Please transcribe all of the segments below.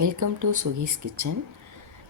Welcome to சுகீஸ் kitchen.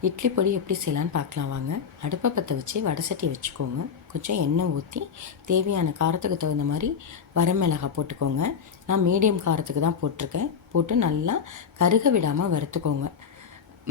Idli பொடி எப்படி செய்யலான்னு பார்க்கலாம் வாங்க. அடுப்பை பற்ற வச்சு வடை சட்டி வச்சுக்கோங்க. கொஞ்சம் எண்ணெய் ஊற்றி தேவையான காரத்துக்கு தகுந்த மாதிரி வரமிளகாய் போட்டுக்கோங்க. நான் மீடியம் காரத்துக்கு தான் போட்டிருக்கேன். போட்டு நல்லா கருக விடாமல் வறுத்துக்கோங்க.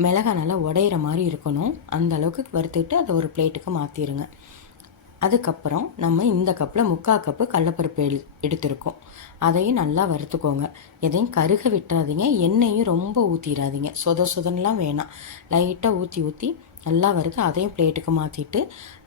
மிளகாய் நல்லா உடையிற மாதிரி இருக்கணும். அந்த அளவுக்கு வறுத்துக்கிட்டு அதை ஒரு பிளேட்டுக்கு மாற்றிடுங்க. அதுக்கப்புறம் நம்ம இந்த கப்பில் 3/4 கப்பு கடலைப்பருப்பு எடுத்துருக்கோம். அதையும் நல்லா வறுத்துக்கோங்க. எதையும் கருக விட்டுறாதீங்க, எண்ணெயும் ரொம்ப ஊற்றிடாதீங்க. சொதன்லாம் வேணாம். லைட்டாக ஊற்றி நல்லா வறுத்து அதையும் பிளேட்டுக்கு மாற்றிட்டு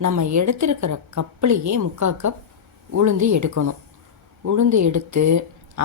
நம்ம எடுத்துருக்கிற கப்புலேயே 3/4 கப் உளுந்து எடுக்கணும். உளுந்து எடுத்து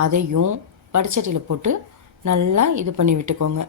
அதையும் வடச்சட்டியில் போட்டு நல்லா இது பண்ணி விட்டுக்கோங்க.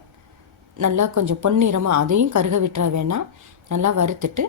நல்லா கொஞ்சம் பொன்னிறமாக, அதையும் கருக விட்டுற வேணாம். நல்லா வறுத்துட்டு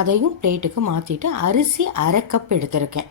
அதையும் பிளேட்டுக்கு மாற்றிட்டு அரிசி 1/2 கப் எடுத்திருக்கேன்.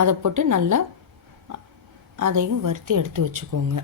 அதை போட்டு நல்லா அதையும் வறுத்து எடுத்து வச்சுக்கோங்க.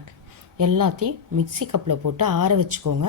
எல்லாத்தையும் மிக்சி கப்பில் போட்டு ஆற வச்சுக்கோங்க.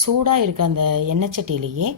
சூடாக இருக்க அந்த எண்ணெய் சட்டியிலேயே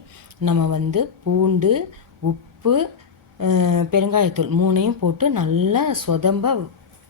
நம்ம பூண்டு, உப்பு, பெருங்காயத்தூள் 3ஐயும் போட்டு நல்லா சொதம்ப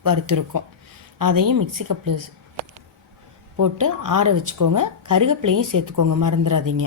வறுத்துருக்கோம். அதையும் மிக்சி கப்பில் போட்டு ஆற வச்சுக்கோங்க. கருவேப்பிலையும் சேர்த்துக்கோங்க, மறந்துடாதீங்க.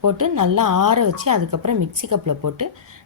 போட்டு நல்லா ஆற வச்சு அதுக்கப்புறம் மிக்சி கப்பில் போட்டு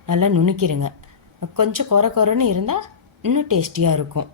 நல்லா நுணுக்கிடுங்க. கொஞ்சம் குறைன்னு இருந்தால் இன்னும் டேஸ்டியாக இருக்கும்.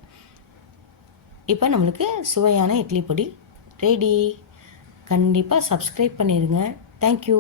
இப்போ நம்மளுக்கு சுவையான இட்லி பொடி ரெடி. கண்டிப்பாக சப்ஸ்கிரைப் பண்ணிடுங்க. தேங்க்யூ.